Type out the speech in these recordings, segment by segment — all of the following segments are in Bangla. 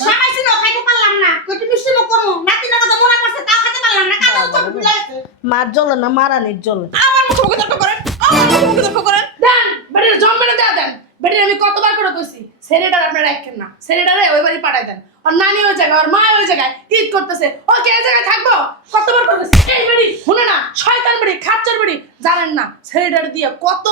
সামাইছি না খাইতে পারলাম না কইতে মিষ্টি মুখ করব নাতি না কথা মনে করছে তা খেতে পারলাম না কাদা তো ভুলাইছে মার জ্বলে না মারানির জ্বলে আমার মুখে তর্ক করেন আমার মুখে তর্ক করেন দেন বেটির জন্মেনে দেয়া দেন বেটির আমি কতবার করে কইছি ছেলেটার আপনারা রাখেন না ছেলেটারে ওই বাড়ি পাঠাই দেন আর নানি ওই জায়গায় আর মা ওই জায়গায় ঈদ করতেছে ও কে জায়গায় থাকবো কতবার করতেছে এই বেটি শুনে না শয়তান বেটি খাচ্চর বেটি জানেন না ছেলেটার দিয়ে কত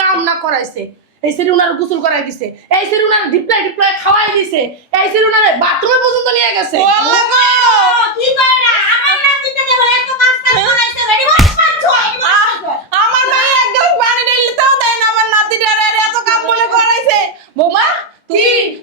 কাম না করাইছে এই সেরি উনার গোসল করাই দিছে এই সেরি উনার ডিপ্লাই খাওয়াই দিছে এই সেরি উনারে বাথরুমে পর্যন্ত নিয়ে গেছে ও আল্লাহ গো কি করে না আমার নাতিটা দেখো এত কাজ করাইছে রেডি বস পাঁচ আমার মেয়ে এক গ্লাস পানি ঢেলতেও দেয় না আমার নাতিটারে এত কাম বলে করাইছে বৌমা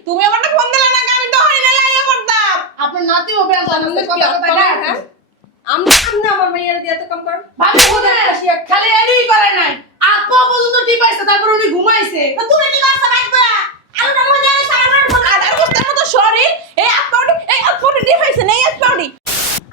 তুমি আমাকে ফোন দিলে না আমি তো হই না লাইয়া করতাম আপনার নাতি ও বেলা জানেন কথা কথা হ্যাঁ আমি আমার মেয়ের দিয়ে এত কাম কর ভাবি বলে খালি এডি করে নাই আপা পর্যন্ত টিপাইছে তারপর উনি ঘুমাইছে তো তুমি কি করছ ভাইবা আলুটা মজা আছে সারাবার মজা আর বুঝতে মতো সরি এই আপনি ডিফাইছে নেই আপনি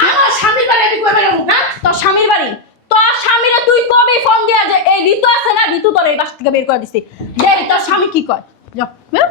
আমার স্বামী করে আমি কই বেরামু হ্যাঁ তোর স্বামীর বাড়ি তোর স্বামীরে তুই কবে ফোন দিয়া যে এই ঋতু আছে না ঋতু তোর এই বাস থেকে বের করে দিছি দেখ তোর স্বামী কি কয় যা বের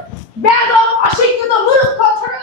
বেদম অশিক্ষিত মূর্খ ছোট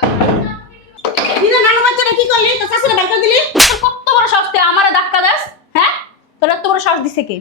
দিনা নানা বাচ্চাটা কি করলি তো শাশুড়ি বাইকা দিলি তোর কত বড় সাহস তুই আমারে ধাক্কা দেস হ্যাঁ তোর এত বড় সাহস দিছে কে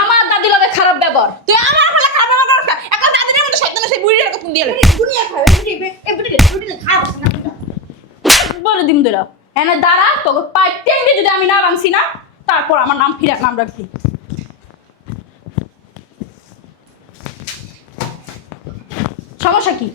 আমার দাদি লগে খারাপ ব্যবহার তুই আমার ফলে খাবে আমার একটা দাদির মতো শয়তানের সেই বুড়ির কথা দিয়ে দুনিয়া খাবে এই খাও না বলে দিম তোরা এনে দাঁড়া তোকে পাইপ টেঙ্গে যদি আমি না ভাঙছি না তারপর আমার নাম ফিরে নাম রাখবি সমস্যা কি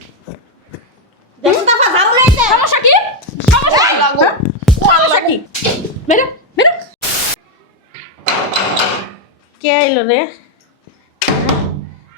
দশটা ঝাড়ু লাইতে সমস্যা কি সমস্যা কি হ্যাঁ? সমস্যা কি বেরো বেরো কে আইলো রে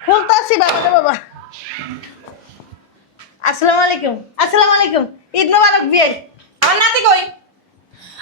খুলতাছি বাবা রে বাবা আসসালামু আলাইকুম ঈদ মোবারক বিয়ে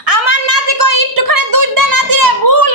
আমার নাতি কই একটুখানি দুধ দে নাতি রে ভুল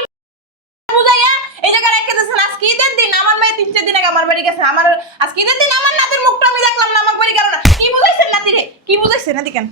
বুঝাইয়া এই জায়গা রেখে দিয়েছেন আজকে ঈদের দিন আমার মেয়ে 3-4 দিন আগে আমার বাড়ি গেছে আমার আজকে ঈদের দিন আমার নাতির মুখটা আমি দেখলাম না আমার বাড়ি গেল না কি বুঝাইছেন নাতি রে কি বুঝাইছেন নাতি কেন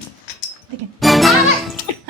দেখেন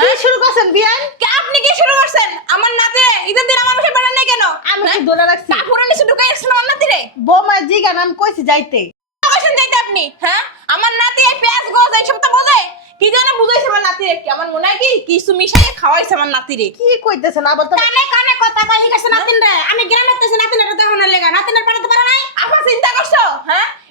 কি শুরু করছেন বিয়ান কে আপনি কি শুরু করছেন আমার নাতি রে ঈদের দিন আমার বাসা বেড়ান নাই কেন আমি কি দোলা রাখছি কাপড়ের নিচে ঢুকাই আসছেন আমার নাতি রে বৌমা জিগা নাম কইছি যাইতে কইছেন যাইতে আপনি হ্যাঁ আমার নাতি এই পেঁয়াজ গোজ এইসব তো বোঝে কি জানে বুঝাইছে আমার নাতি রে কি আমার মনে হয় কি কিছু মিশাইয়ে খাওয়াইছে আমার নাতি রে কি কইতেছেন আবার তো কানে কানে কথা কই গেছে নাতিন রে আমি গ্রামে তেছে নাতিনের দেহনের লাগা নাতিনের পাঠাতে পারে নাই আপা চিন্তা করছো হ্যাঁ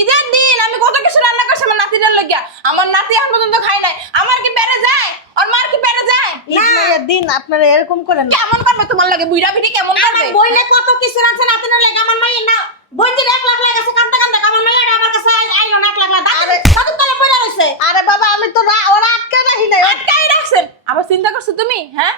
ঈদের দিন আমি কত কিছু রান্না করছি আমার নাতির লাগিয়া আমার নাতি এখন পর্যন্ত খাই নাই আমার কি পেরে যায় আর মার কি পেরে যায় ঈদ মাইয়ের দিন আপনারা এরকম করেন না কেমন করবে তোমার লাগে বুইড়া বিটি কেমন করবে আমার বইলে কত কিছু আছে নাতিনের লাগা আমার মাই না বইতে 1 লাখ লাগাছে কান্দা কান্দা আমার মাইয়াটা আমার কাছে আইলো 1 লাখ লাখ আরে কত তলে পড়ে রইছে আরে বাবা আমি তো ওরা আটকে রাখি নাই আটকাই রাখছেন আবার চিন্তা করছো তুমি হ্যাঁ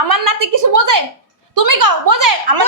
আমার নাতি কিছু বোঝে তুমি কও বোঝে আমার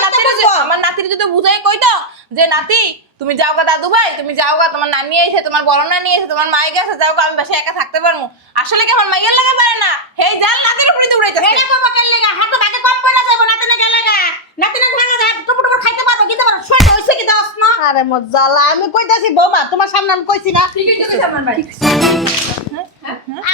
নাতির যদি বুঝাই কইতো যে নাতি তুমি যাও গা দাদু ভাই তুমি যাও গা তোমার নানি এসে তোমার বড় নানি এসে তোমার মাই গেছে যাও গা আমি বাসায় একা থাকতে পারবো আসলে কি আমার মাইয়ের লাগে পারে না হেই জাল নাতির উপরে উড়াইতেছে হেলে বাবা কেন লাগা হাত ভাগে কম পড়া যাবে নাতিনে গেল লাগা নাতিনে ভাঙা যায় টুপু টুপু খাইতে পারবো কিন্তু আমার শরীর হইছে কি দাস না আরে মজ্জালা আমি কইতাছি বৌমা তোমার সামনে আমি কইছি না ঠিকই তো কইছ আমার ভাই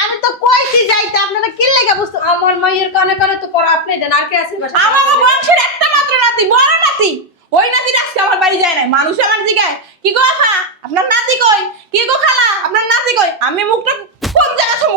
আমি তো কইছি যাইতে আপনারা কি লাগা বুঝতো আমার মায়ের কানে কানে তো পড়া আপনি দেন আর কে আছে বাসা আমার বংশের একটা মাত্র নাতি বড় নাতি ওই নাতি আজকে আমার বাড়ি যায় না মানুষ আমার জিগায় কি গো আফা আপনার নাতি কই কি গো খালা আপনার নাতি কই আমি মুখটা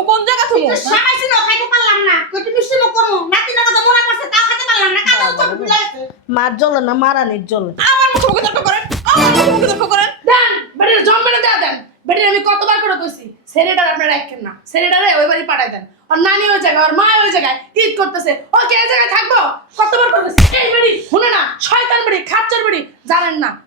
কোন জায়গা থমু সামাইছি না খাইতে পারলাম না কইতে মিষ্টি মুখ করব নাতি না কথা মনে করছে তা খেতে পারলাম না কাদা তো ভুলাইছে মার জ্বলে না মারানির জ্বলে আমার মুখে তর্ক করেন আমার মুখে তর্ক করেন দেন বেটির জন্মেনে দেয়া দেন বেটির আমি কতবার করে কইছি ছেলেটার আপনারা রাখেন না ছেলেটারে ওই বাড়ি পাঠাই দেন আর নানি ওই জায়গায় আর মা ওই জায়গায় ঈদ করতেছে ও কে জায়গায় থাকবো কতবার করে কইছি এই বেটি শুনে না শয়তান বেটি খাচ্চর বেটি জানেন না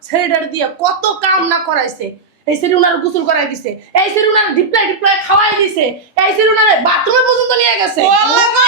ছেলেটার দিয়ে কত কাম না করাইছে এই সেরি উনার গোসল করাই দিছে এই সেরি উনার ডিপ্লাই খাওয়াই দিছে এই সেরি উনারে বাথরুমে পর্যন্ত নিয়ে গেছে ও আল্লাহ গো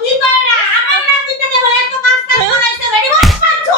কি করে না আমার নাতিটা দেখো এত কাজ করাইছে রেডি বস পাঁচ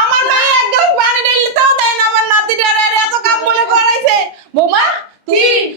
আমার মেয়ে এক গ্লাস পানি ঢেলতেও দেয় না আমার নাতিটারে এত কাম বলে করাইছে বৌমা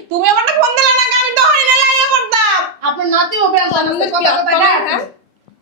তুমি আমাকে ফোন দিলে না আমি তো হই না লাইয়া করতাম আপনার নাতি ও বেলা জানেন কথা কথা হ্যাঁ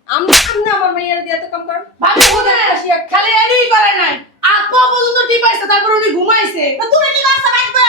আমি আমার মেয়ের দিয়ে এত কাম কর ভাবি বলে খালি এডি করে নাই আপা পর্যন্ত টিপাইছে তারপর উনি ঘুমাইছে তো তুমি কি করছ ভাইবা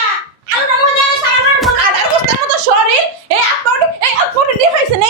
আলুটা মজা আছে সারাবার মজা আর বুঝতে মতো সরি এই আপনি ডিফাইছেন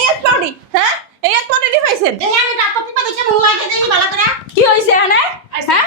হ্যাঁ এই আপনি ডিফাইছেন এই আমি ডাক্তার টিপা দেখে মন লাগে দেখি ভালো করে কি হইছে এখানে হ্যাঁ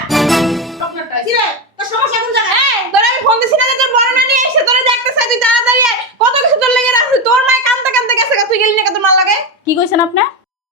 আপনারটা কি রে তোর সমস্যা কোন জায়গায় এই তোরে আমি ফোন দিছি না যে তোর বড় নানি এসে তোরে দেখতে চাই তুই কইছেন আপনি?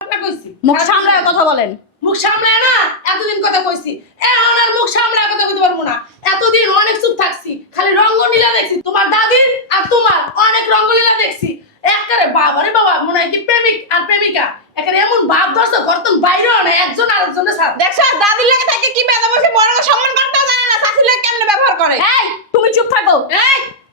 কথা কইছি মুখ সামলায় কথা বলেন। মুখ সামলায় না এতদিন কথা কইছি, এখন আর মুখ সামলায় কথা কইতে পারবো না। এতদিন অনেক চুপ থাকছি, খালি রঙ্গলীলা দেখছি। তোমার দাদির আর তোমার অনেক রঙ্গলীলা দেখছি। একবারে বাবারে বাবা, মনে হয় কি প্রেমিক আর প্রেমিকা এখানে এমন ভাব ধরছো, ঘরতন বাইরেও না, একজন আরেকজনের সাথে। দেখছ দাদির লাগে থাকে কি বেদা বসে বড় সম্মান করতেও জানে না, শাশুড়ি লাগে কেমনে ব্যবহার করে। এই তুমি চুপ থাকো। এই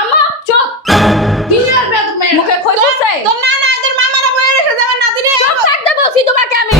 আমা চুপ। কি আর বেয়াদব মেয়ে, মুখে খইছে। তোর না না এদের মামারা বইয়ে রেখে যাবে নাতিরে। চুপ থাকতে বলছি তোমাকে আমি।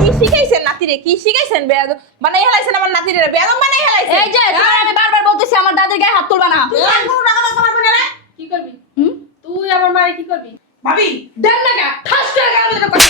কি শিখাইছেন নাতিরে, কি শিখাইছেন? বেয়াদ বানাই হেলাইছেন আমার নাতিরে, বেয়াদ বানাই হেলাইছেন। এই যে তোমার আমি বারবার বলতেছি আমার দাদির গায়ে হাত তুলবা না। তুই আর কোনো টাকা তোমার বোনের কি করবি হুম? তুই? আমার মারে কি করবি? ভাবি দেন না গা, ঠাস করে গাল মেরে কথা।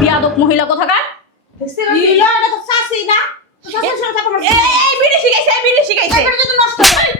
বিয়াদব মহিলা কোথাকার। ইলো এটা তো শাসি না, তো শাসির সাথে কথা বলছিস। এই বিড়ি শিখাইছে, এই বিড়ি শিখাইছে। এটা যদি নষ্ট হয়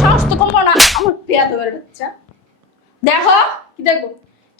সাহস তো কম না আমার। বেয়াদবের বাচ্চা। দেখো কি দেখবো?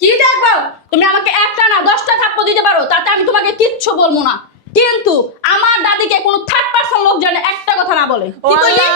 কি দেখবো? তুমি আমাকে একটা না 10টা থাপ্পড় দিতে পারো, তাতে আমি তোমাকে কিচ্ছু বলবো না, কিন্তু আমার দাদিকে কোনো থার্ড পারসন লোক জানে একটা কথা না বলে। কি কইলি?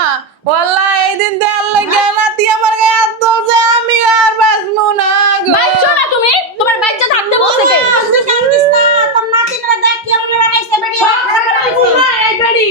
ওয়াল্লাহ এই দিন দেয়াল লাগে নাতি আমার গায়ে হাত তুলছে, আমি আর বাঁচবো না গো। বাইচো না তুমি, তোমার বাইচা থাকতে বলছে কে? তুই কান্দিস না, তোর নাতিরা দেখ কেমন বানাইছে বেডি। সব খারাপ না এই বেডি।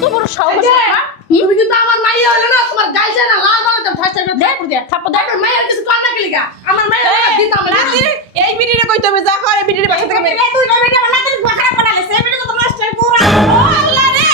তো বড় সাহস এই যে, না। তুমি কিন্তু আমার মাইয়া হলে না, তোমার গাল যায় না, লাল বানাতাম ঠাস করে থাপ্পড় দিয়া। থাপ্পড় দে। আমার মায়ের কিছু কর না কি লিগা? আমার মায়ের দিতাম না। নাতিরে এই বিড়িরে কইতে হবে, যা করে বিড়ির বাসা থেকে বের। এই তুই বেডি আমার নাতির খারাপ বানাইছে, বেডি তো নষ্ট হয়ে পুরো। ও আল্লাহ রে,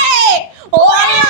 ও আল্লাহ।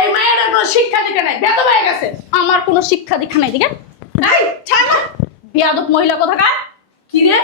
এই মায়ের কোনো শিক্ষা দিতে নাই, বেয়াদব হয়ে গেছে। আমার কোনো শিক্ষা দীক্ষা নাই দিকে। এই ছাড় না। বিয়াদব মহিলা কোথাকার। কি রে,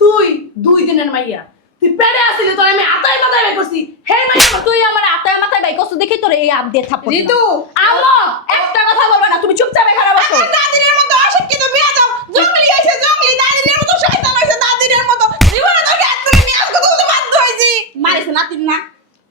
তুই 2 দিনের মাইয়া, তুই পেড়ে আসিলি, তোর আমি আতায় মাথায় বের করছি। হে মাইয়া, তুই আমার আতায় মাথায় বাই কষ্ট দেখি তোর এই হাত দিয়ে থাপ্পড় দিলাম। ঋতু। আম্মা একটা কথা বলবে না, তুমি চুপচাপ এখানে বসো। আমার দাদির মতো অশিক্ষিত বেয়াদব, জঙ্গলি হইছে জঙ্গলি, দাদির মতো শয়তান হইছে দাদির মতো। জীবনে তোকে হাত তুলে নিয়ে আজকে তুলতে বাধ্য হইছি। মারিছে নাতির না।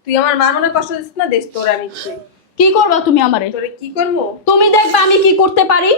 তুই আমার মার মনে কষ্ট দিস না, দেশ তোর আমি কি করবা তুমি আমারে? তোরে কি করবো? তুমি দেখবা আমি কি করতে পারি।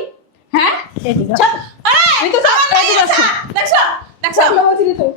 হ্যাঁ এদিকে আসো। আরে আমি তো সামান নাই দেখছো দেখছো দেখছো বলছি ঋতু।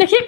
দেখি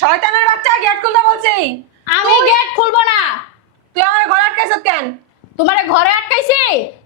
শয়তানের বাচ্চা গেট খুলতে বলছি। আমি গেট খুলবো না। তুই আমার ঘরে আটকাইছ কেন? তোমার ঘরে আটকাইছি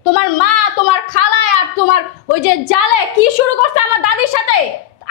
তোমার মা, তোমার খালা আর তোমার ওই যে জালে কি শুরু করছে আমার দাদির সাথে।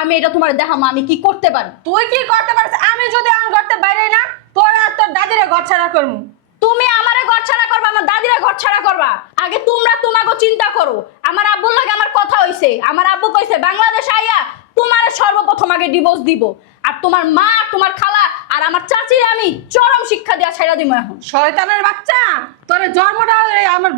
আমি এটা তোমার দেখাবো আমি কি করতে পারি। তুই কি করতে পারছিস? আমি যদি আমার ঘরতে বাইরে না, তোর আর তোর দাদিরে ঘর ছাড়া করবো। তুমি আমারে ঘর ছাড়া করবা, আমার দাদিরা ঘর ছাড়া করবা। আগে তোমরা তোমাকে চিন্তা করো। আমার আব্বুর লাগে আমার কথা হইছে, আমার আব্বু কইছে বাংলাদেশ আইয়া তোমার সর্বপ্রথম আগে ডিভোর্স দিব, আর তোমার মা তোমার খালা আর আমার চাচির আমি চরম শিক্ষা দেওয়া ছাইড়া দিব। এখন শয়তানের বাচ্চা, তোর জন্মটা আমার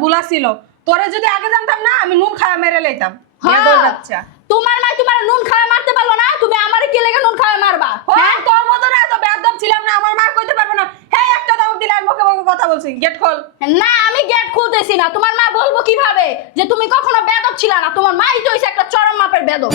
ভুলা ছিল। তোরে যদি আগে জানতাম না, আমি নুন খাওয়া মেরে লইতাম। বেয়াদব বাচ্চা। তোমার মা তোমার নুন খাওয়া মারতে পারলো না, তুমি আমারে কি লেগে নুন খাওয়া মারবা? হ্যাঁ তোর মতো না, এত বেয়াদব ছিলাম না। আমার মা কইতে পারবে না, হ্যাঁ একটা দাও দিলে আর মুখে মুখে কথা বলছি। গেট খোল। না আমি গেট খুলতেছি না। তোমার মা বলবো কিভাবে যে তুমি কখনো বেদব ছিল না? তোমার মাই তো হইছে একটা চরম মাপের বেদব।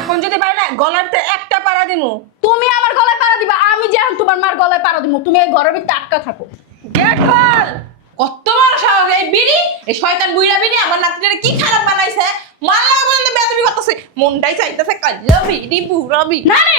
এখন যদি পাই না, গলাতে একটা পাড়া দিমু। তুমি আমার গলায় পাড়া দিবা, আমি যেন তোমার মার গলায় পাড়া দিব। তুমি এই ঘরের ভিতরে আটকা থাকো। গেট খোল। কত বড় সাহস এই বিড়ি, এই শয়তান বুইড়া বিড়ি আমার নাতিটারে কি খারাপ বানাইছে। মারলা পর্যন্ত বেয়াদবি করতেছে, মনটাই চাইতেছে কাল্লা বিড়ি বুড়া বিড়ি। না নে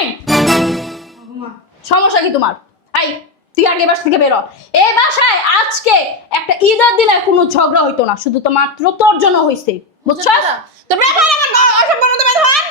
সমস্যা কি তোমার? এই তুই আগে বাসা থেকে বেরো। এই বাসায় আজকে একটা ঈদের দিনে কোনো ঝগড়া হইতো না, শুধু তো মাত্র তোর জন্য হইছে, বুঝছস? তোর ব্যবহার আমার অসভ্যের মতো ব্যবহার।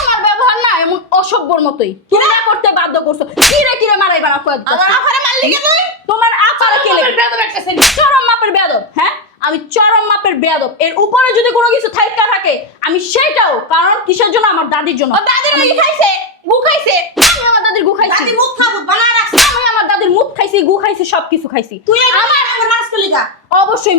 আমার ব্যবহার না এমন অসভ্যর মতোই। কিরা করতে বাধ্য করছো? কিরে কিরে মারাইবা না কয়? আমার আফারে মারলি কে তুই? তোমার আপারে কে লেগে? বেয়াদব একটা ছেলে। চরম মাপের বেয়াদব। হ্যাঁ আমি চরম মাপের বেয়াদব। এর উপরে যদি কোনো কিছু থাইকা থাকে আমি সেটাও, কারণ কিসের জন্য? আমার দাদির জন্য। ও দাদির মুখ খাইছে, গু খাইছে। আমি আমার দাদির গু খাইছি। দাদি মুখ খাবো বানা রাখছ। আমি আমার দাদির মুখ খাইছি, গু খাইছি, সবকিছু খাইছি। তুই আমার আমার মাছ কলিগা। অবশ্যই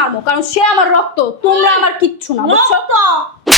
মারবো, কারণ সে আমার রক্ত, তোমরা আমার কিচ্ছু না, বুঝছো? রক্ত।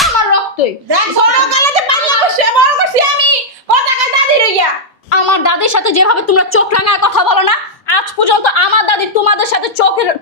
আমার রক্তই। দেখ বড় কালাতে পারলা বসে বড় করছি আমি। কথা কই দাদি রইয়া। আমার দাদির সাথে যেভাবে তোমরা চোখ রাঙায় কথা বলো না, আজ পর্যন্ত আমার দাদি তোমাদের সাথে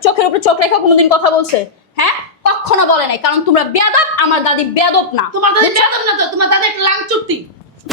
চোখের উপরে চোখ রেখে কোনোদিন কথা বলছে? হ্যাঁ কখনো বলে নাই, কারণ তোমরা বেয়াদব, আমার দাদি বেয়াদব না। তোমার দাদি বেয়াদব না তো, তোমার দাদি একটা লাংচুট্টি।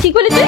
কি করলি তুই?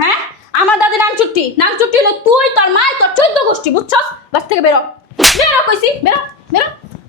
হ্যাঁ আমার দাদি নাংচুট্টি। নাংচুট্টি হলো তুই, তোর মা, তোর 14 গোষ্ঠী, বুঝছস? বাস থেকে বেরো, বেরো কইছি, বেরো বেরো।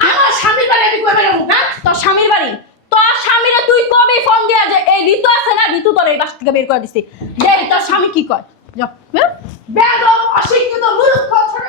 আমার স্বামীর বাড়ি আমি কই বেরাবো? হ্যাঁ, তোর স্বামীর বাড়ি, তোর স্বামীরে তুই কবে ফোন দিয়া যে এই ঋতু আছে না, ঋতু তোর এই বাস থেকে বের করে দিছি। দেখ তোর স্বামী কি কয়। যাও বেরো। বেয়াদব, অশিক্ষিত, মূর্খ ছোট।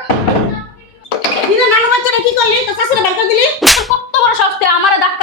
দিনে নানু বাচ্চাটা কি করলি? তো শাশুড়ি বাইর করে দিলি? তোর কত বড় সাহস তুই আমারে ধাক্কা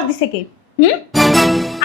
সাহস দিছে কে?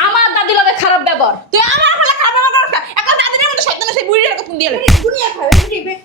আমার দাদি লগে খারাপ ব্যবহার। তুই আমার ফলে খারাপ ব্যবহার করছ না। এখন দাদির মতো শয়তান সেই বুড়ির কথা তুমি দিয়ে দুনিয়া খাবে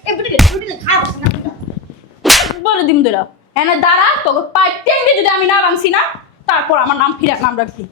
এই বুড়ি খাওয়া না বলে দিম তোরা এনে দাঁড়া, তোকে পাই টেঙ্গে যদি আমি না ভাঙছি না, তারপর আমার নাম ফিরে নাম রাখবি।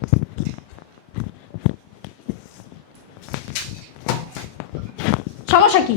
সমস্যা কি?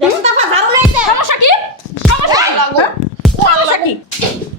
দশ দফা ঝাড়ু লাইতে সমস্যা কি? সমস্যা কি? হ্যাঁ? সমস্যা কি?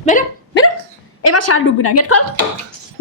বেরো বেরো, এবার সার ডুববি না, গেট খোল।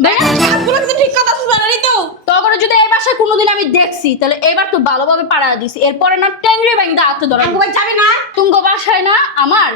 বেরো। কাজগুলো কিন্তু ঠিক কথা শুনারই তো। তখন যদি এই বাসায় কোনোদিন আমি দেখছি, তাহলে এবার তো ভালোভাবে পাড়া দিছি, এরপরে না টেঙ্গরি ব্যাংক দা হাতে ধরা। আঙ্গু ভাই যাবে না তুঙ্গ বাসায় না আমার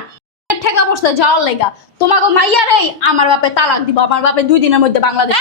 ঠেকা বসতে যাওয়ার লেগা তোমাকে মাইয়ারেই আমার বাপে তালাক দিব। আমার বাপে 2 দিনের মধ্যে বাংলাদেশ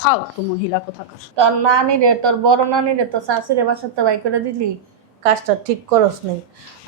ফালতু মহিলা কোথাকার। তোর নানি রে, তোর বড় নানি রে, তোর শাশুড়ি বাসাতে বাই করে দিলি, কাজটা ঠিক করস নেই।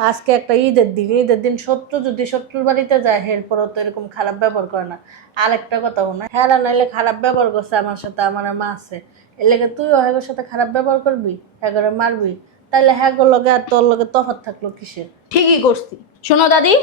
আজকে একটা ঈদের দিন শত্রু যদি শত্রুর বাড়িতে যায়, এরপরও তো এরকম খারাপ ব্যবহার করে না। আরেকটা কথা না, হ্যাঁ নাইলে খারাপ ব্যবহার করছে আমার সাথে, আমার মা আছে, এর লেগে তুইও হ্যাগোর সাথে খারাপ ব্যবহার করবি, হ্যাগোরে মারবি, তাইলে হ্যাগোর লগে আর তোর লগে তফাৎ থাকলো কিসের? ঠিকই করছি। শোনো দাদি,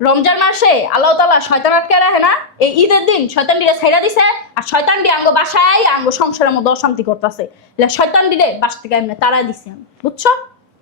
রমজান মাসে আল্লাহ তাআলা শয়তান আটকে রাখে না, এই ঈদের দিন শয়তানটিরে ছাইরা দিছে, আর শয়তানটি আঙ্গ বাসায় আঙ্গ সংসারের মধ্যে অশান্তি করতেছে। এলা শয়তানটিরে বাস থেকে এমনি তাড়া দিছি আমি, বুঝছো?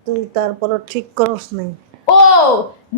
তুই তারপরও ঠিক করস নেই। ও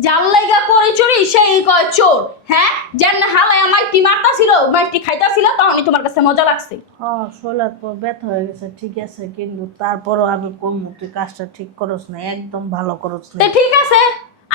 জাল লাইগা করে চুরি সেই কয় চোর, হ্যাঁ? যেন হালায় মাইটি মারতাছিল, মাইটি খাইতাছিল, তখনই তোমার কাছে মজা লাগছে। হ্যাঁ, শোলার পর ব্যথা হয়ে গেছে, ঠিক আছে, কিন্তু তারপরও আমি কমু, তুই কাজটা ঠিক করস না, একদম ভালো করস না। তো ঠিক আছে,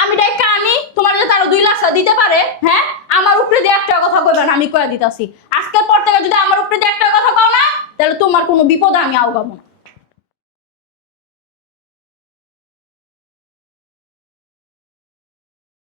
আমি ডাইকা আনি, তোমার যদি আরো 2 লাখ দিতে পারে, হ্যাঁ, আমার উপরে দিয়ে একটা কথা কইবে না, আমি কইয়া দিতাছি। আজকের পর থেকে যদি আমার উপরে দিয়ে একটা কথা কও না, তাহলে তোমার কোনো বিপদে আমি আওগাবো না।